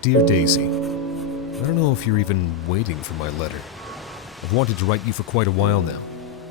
Dear Daisy, I don't know if you're even waiting for my letter. I've wanted to write you for quite a while now.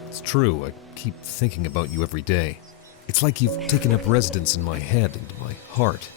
It's true, I keep thinking about you every day. It's like you've taken up residence in my head and my heart,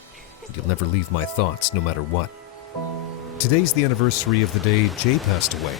and you'll never leave my thoughts no matter what. Today's the anniversary of the day Jay passed away.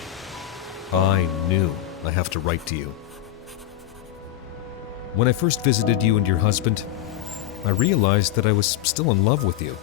I knew I have to write to you. When I first visited you and your husband, I realized that I was still in love with you.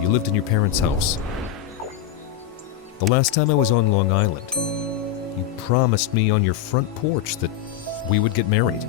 You lived in your parents' house. The last time I was on Long Island, you promised me on your front porch that we would get married.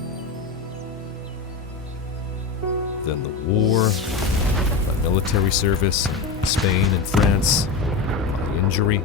Then the war, my military service, Spain and France, my injury.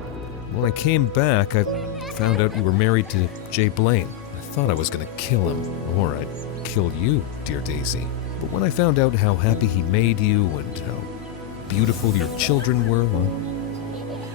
When I came back, I found out you were married to Jay Blaine. I thought I was going to kill him, or I'd kill you, dear Daisy. But when I found out how happy he made you and how beautiful your children were, well,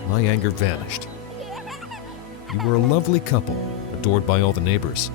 my anger vanished. You were a lovely couple, adored by all the neighbors.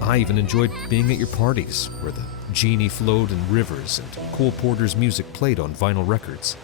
I even enjoyed being at your parties, where the genie flowed in rivers and Cole Porter's music played on vinyl records.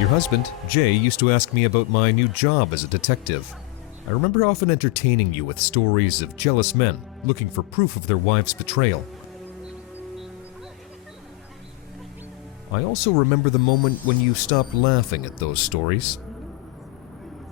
Your husband, Jay, used to ask me about my new job as a detective. I remember often entertaining you with stories of jealous men looking for proof of their wives' betrayal. I also remember the moment when you stopped laughing at those stories.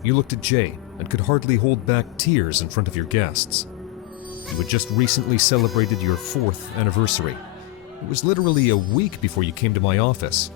You looked at Jay and could hardly hold back tears in front of your guests. You had just recently celebrated your 4th anniversary. It was literally a week before you came to my office.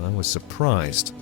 I was surprised,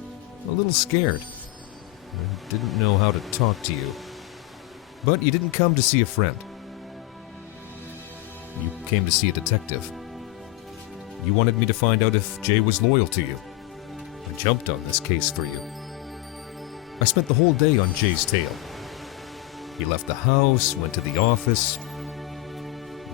a little scared. I didn't know how to talk to you. But you didn't come to see a friend. You came to see a detective. You wanted me to find out if Jay was loyal to you. I jumped on this case for you. I spent the whole day on Jay's tail. He left the house, went to the office,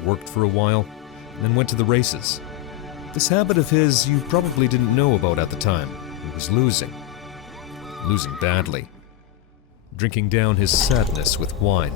worked for a while, and then went to the races. This habit of his you probably didn't know about at the time. He was losing badly, drinking down his sadness with wine.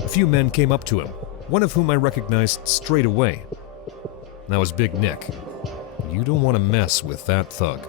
A few men came up to him, one of whom I recognized straight away. That was Big Nick. You don't want to mess with that thug.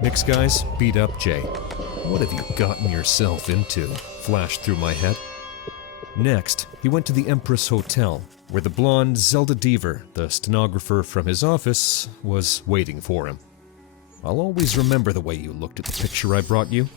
Nick's guys beat up Jay. What have you gotten yourself into? Flashed through my head. Next, he went to the Empress Hotel, where the blonde Zelda Deaver, the stenographer from his office, was waiting for him. I'll always remember the way you looked at the picture I brought you.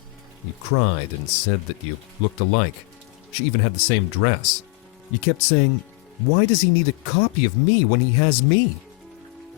You cried and said that you looked alike. She even had the same dress. You kept saying, "Why does he need a copy of me when he has me?"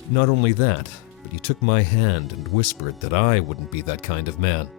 Not only that, but you took my hand and whispered that I wouldn't be that kind of man.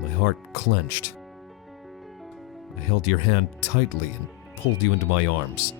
My heart clenched. I held your hand tightly and pulled you into my arms.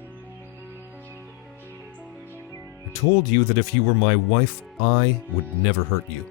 I told you that if you were my wife, I would never hurt you.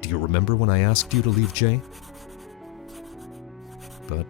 Do you remember when I asked you to leave Jay? But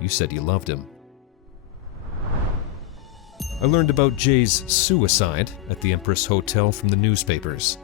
you said you loved him. I learned about Jay's suicide at the Empress Hotel from the newspapers.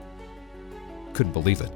Couldn't believe it.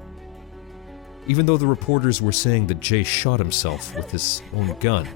Even though the reporters were saying that Jay shot himself with his own gun.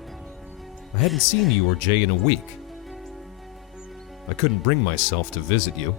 I hadn't seen you or Jay in a week. I couldn't bring myself to visit you.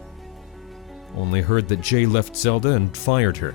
Only heard that Jay left Zelda and fired her.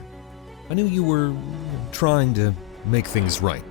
I knew you were trying to make things right.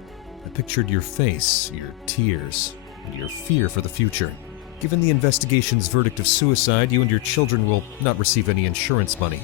I pictured your face, your tears, and your fear for the future. Given the investigation's verdict of suicide, you and your children will not receive any insurance money.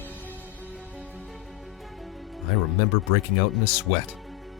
I remember breaking out in a sweat.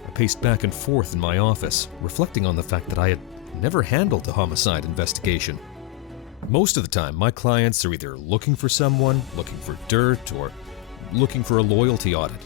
I paced back and forth in my office, reflecting on the fact that I had never handled a homicide investigation. Most of the time, my clients are either looking for someone, looking for dirt, or looking for a loyalty audit.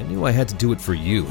I knew I had to do it for you.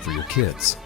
For your kids.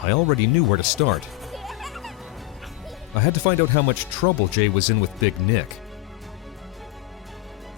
I already knew where to start. I had to find out how much trouble Jay was in with Big Nick.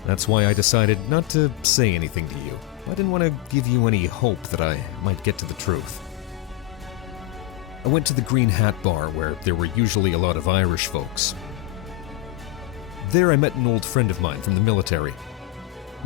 That's why I decided not to say anything to you. I didn't want to give you any hope that I might get to the truth. I went to the Green Hat Bar, where there were usually a lot of Irish folks. There I met an old friend of mine from the military.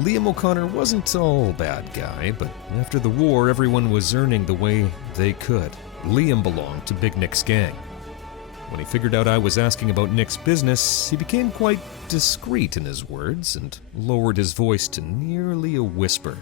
Liam O'Connor wasn't all bad guy, but after the war everyone was earning the way they could. Liam belonged to Big Nick's gang. When he figured out I was asking about Nick's business, he became quite discreet in his words and lowered his voice to nearly a whisper.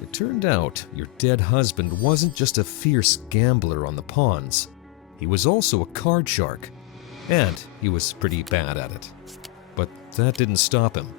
It turned out your dead husband wasn't just a fierce gambler on the pawns. He was also a card shark, and he was pretty bad at it. But that didn't stop him.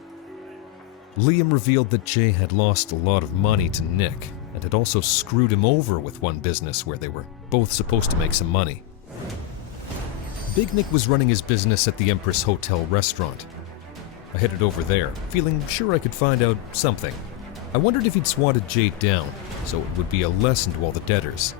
Liam revealed that Jay had lost a lot of money to Nick, and had also screwed him over with one business where they were both supposed to make some money. Big Nick was running his business at the Empress Hotel restaurant. I headed over there, feeling sure I could find out something. I wondered if he'd swatted Jay down, so it would be a lesson to all the debtors.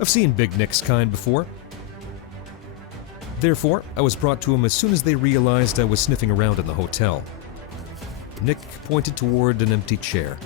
I've seen Big Nick's kind before. Therefore, I was brought to him as soon as they realized I was sniffing around in the hotel. Nick pointed toward an empty chair.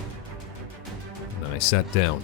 I sat down.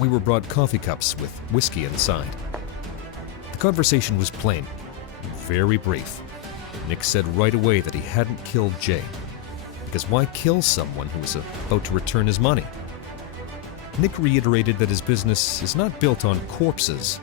We were brought coffee cups with whiskey inside. The conversation was plain, very brief. Nick said right away that he hadn't killed Jay. Because why kill someone who was about to return his money? Nick reiterated that his business is not built on corpses.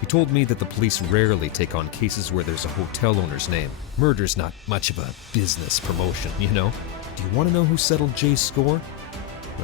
He told me that the police rarely take on cases where there's a hotel owner's name. Murder's not much of a business promotion, you know? Do you want to know who settled Jay's score?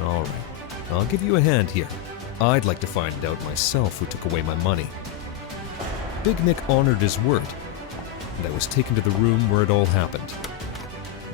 All right. I'll give you a hand here. I'd like to find out myself who took away my money. Big Nick honored his word, and I was taken to the room where it all happened.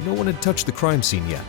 No one had touched the crime scene yet.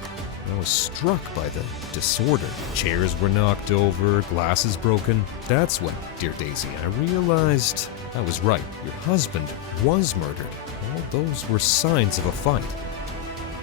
I was struck by the disorder. Chairs were knocked over, glasses broken. That's when, dear Daisy, I realized I was right. Your husband was murdered. All those were signs of a fight.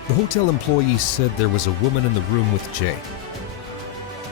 The hotel employee said there was a woman in the room with Jay.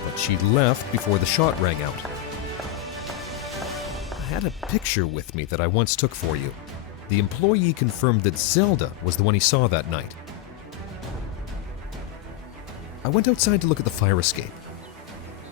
But she left before the shot rang out. I had a picture with me that I once took for you. The employee confirmed that Zelda was the one he saw that night. I went outside to look at the fire escape.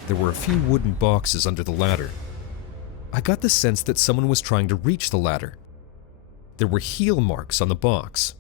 There were a few wooden boxes under the ladder. I got the sense that someone was trying to reach the ladder. There were heel marks on the box.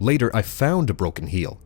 Later, I found a broken heel.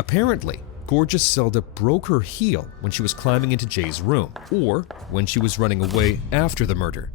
Apparently, gorgeous Zelda broke her heel when she was climbing into Jay's room, or when she was running away after the murder.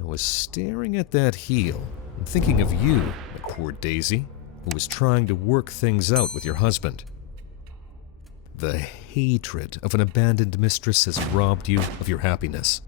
I was staring at that heel and thinking of you, my poor Daisy, who was trying to work things out with your husband. The hatred of an abandoned mistress has robbed you of your happiness.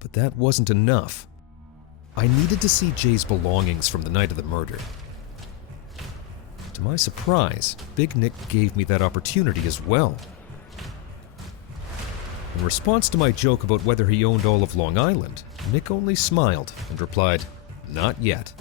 But that wasn't enough. I needed to see Jay's belongings from the night of the murder. To my surprise, Big Nick gave me that opportunity as well. In response to my joke about whether he owned all of Long Island, Nick only smiled and replied, "Not yet."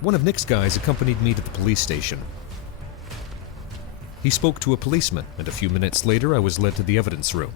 One of Nick's guys accompanied me to the police station. He spoke to a policeman, and a few minutes later I was led to the evidence room.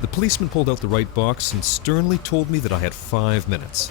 The policeman pulled out the right box and sternly told me that I had 5 minutes.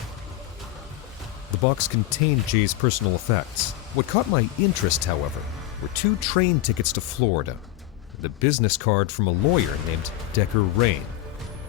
The box contained Jay's personal effects. What caught my interest, however, were 2 train tickets to Florida and a business card from a lawyer named Decker Rain.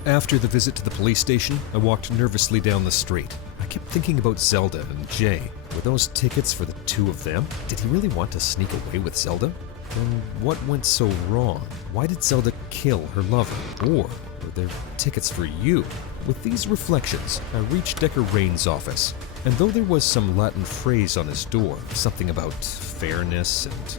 After the visit to the police station, I walked nervously down the street. I kept thinking about Zelda and Jay. Were those tickets for the 2 of them? Did he really want to sneak away with Zelda? Then what went so wrong? Why did Zelda kill her lover? Or were there tickets for you? With these reflections, I reached Decker Rain's office, and though there was some Latin phrase on his door, something about fairness and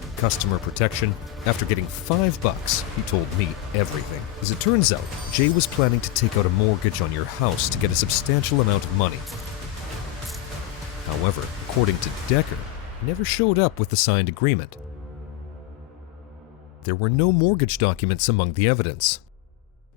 customer protection, after getting $5, he told me everything. As it turns out, Jay was planning to take out a mortgage on your house to get a substantial amount of money. However, according to Decker, he never showed up with the signed agreement. There were no mortgage documents among the evidence.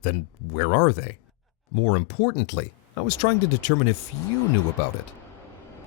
Then where are they? More importantly, I was trying to determine if you knew about it.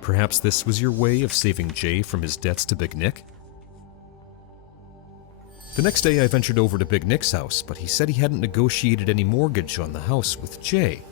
Perhaps this was your way of saving Jay from his debts to Big Nick? The next day I ventured over to Big Nick's house, but he said he hadn't negotiated any mortgage on the house with Jay.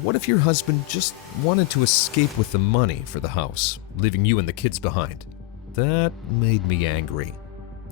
What if your husband just wanted to escape with the money for the house, leaving you and the kids behind? That made me angry.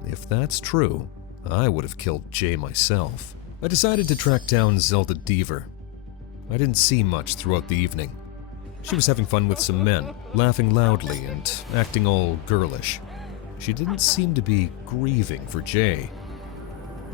If that's true, I would have killed Jay myself. I decided to track down Zelda Deaver. I didn't see much throughout the evening. She was having fun with some men, laughing loudly and acting all girlish. She didn't seem to be grieving for Jay.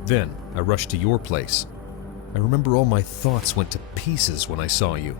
Then I rushed to your place, I remember all my thoughts went to pieces when I saw you.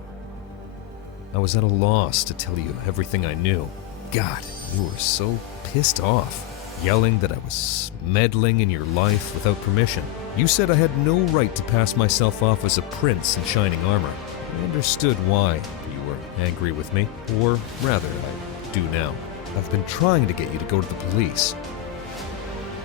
I was at a loss to tell you everything I knew. God, you were so pissed off, yelling that I was meddling in your life without permission. You said I had no right to pass myself off as a prince in shining armor. I understood why you were angry with me, or rather, I do now. I've been trying to get you to go to the police.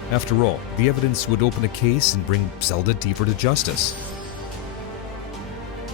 After all, the evidence would open a case and bring Zelda deeper to justice.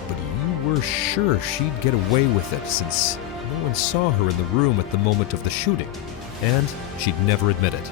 But you were sure she'd get away with it since no one saw her in the room at the moment of the shooting, and she'd never admit it.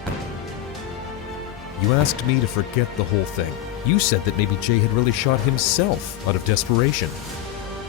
You asked me to forget the whole thing. You said that maybe Jay had really shot himself out of desperation.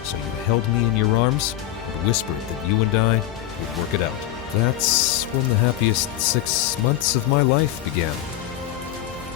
So you held me in your arms and whispered that you and I would work it out. That's when the happiest 6 months of my life began.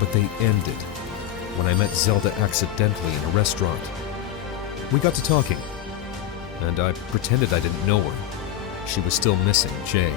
But they ended when I met Zelda accidentally in a restaurant. We got to talking, and I pretended I didn't know her. She was still missing Jay.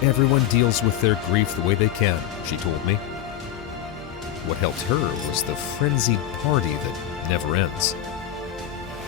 Everyone deals with their grief the way they can, she told me. What helped her was the frenzied party that never ends.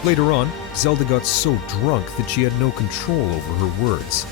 Later on, Zelda got so drunk that she had no control over her words.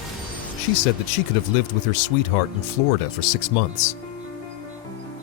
She said that she could have lived with her sweetheart in Florida for 6 months.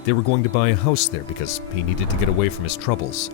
They were going to buy a house there because he needed to get away from his troubles.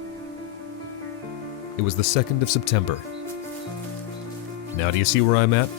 It was the 2nd of September. Now do you see where I'm at?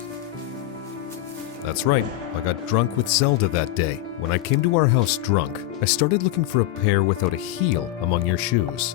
That's right, I got drunk with Zelda that day. When I came to our house drunk, I started looking for a pair without a heel among your shoes.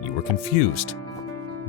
You were confused,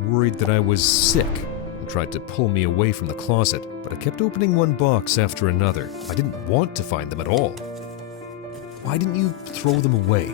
worried that I was sick, and tried to pull me away from the closet, but I kept opening one box after another. I didn't want to find them at all. Why didn't you throw them away?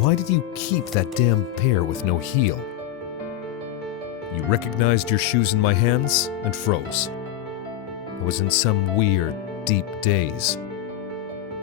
Why did you keep that damn pair with no heel? You recognized your shoes in my hands and froze. I was in some weird, deep daze,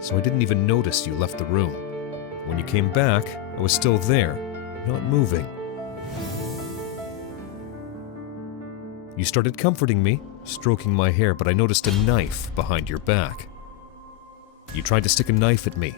so I didn't even notice you left the room. When you came back, I was still there, not moving. You started comforting me, stroking my hair, but I noticed a knife behind your back. You tried to stick a knife at me.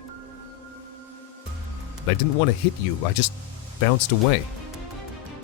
But I didn't want to hit you, I just bounced away.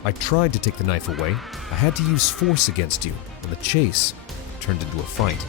I tried to take the knife away. I had to use force against you, and the chase turned into a fight.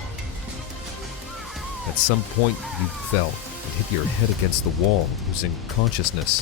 At some point, you fell and hit your head against the wall, losing consciousness.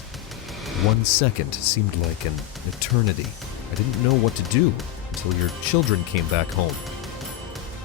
1 second seemed like an eternity. I didn't know what to do until your children came back home.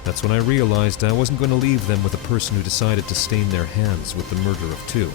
That's when I realized I wasn't going to leave them with a person who decided to stain their hands with the murder of 2.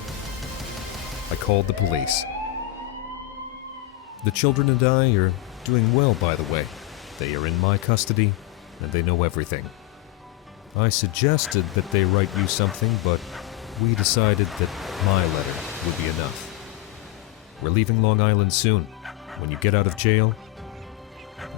I called the police. The children and I are doing well, by the way. They are in my custody, and they know everything. I suggested that they write you something, but we decided that my letter would be enough. We're leaving Long Island soon. When you get out of jail,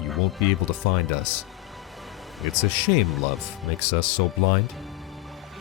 you won't be able to find us. It's a shame love makes us so blind.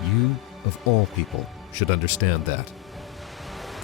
You, of all people, should understand that.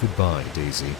Goodbye, Daisy.